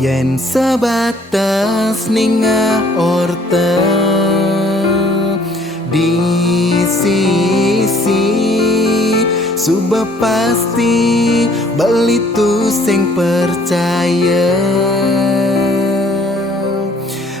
Yen sebatas ninga orte di sisi suba pasti beli tu sing percaya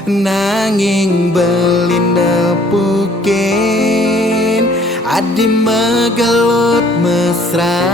nanging belinda pukin adi megelut mesra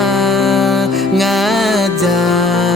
ngajak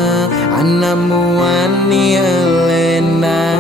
anamu ani Elena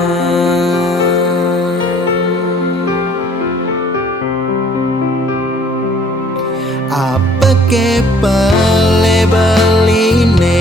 apa ke pele beline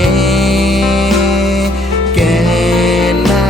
kenadi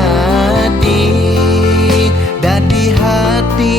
dadi hati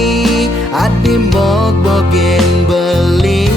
adi bog-bogen beli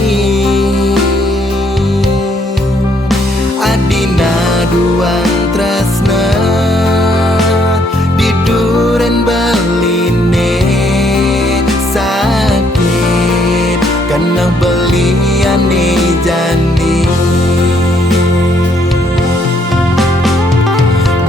adina duang tresna di duren beline sakit karena belian di jandi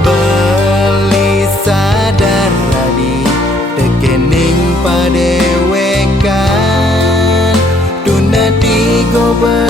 beli sadar tadi tekening padewekan tuna digoba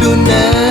tuna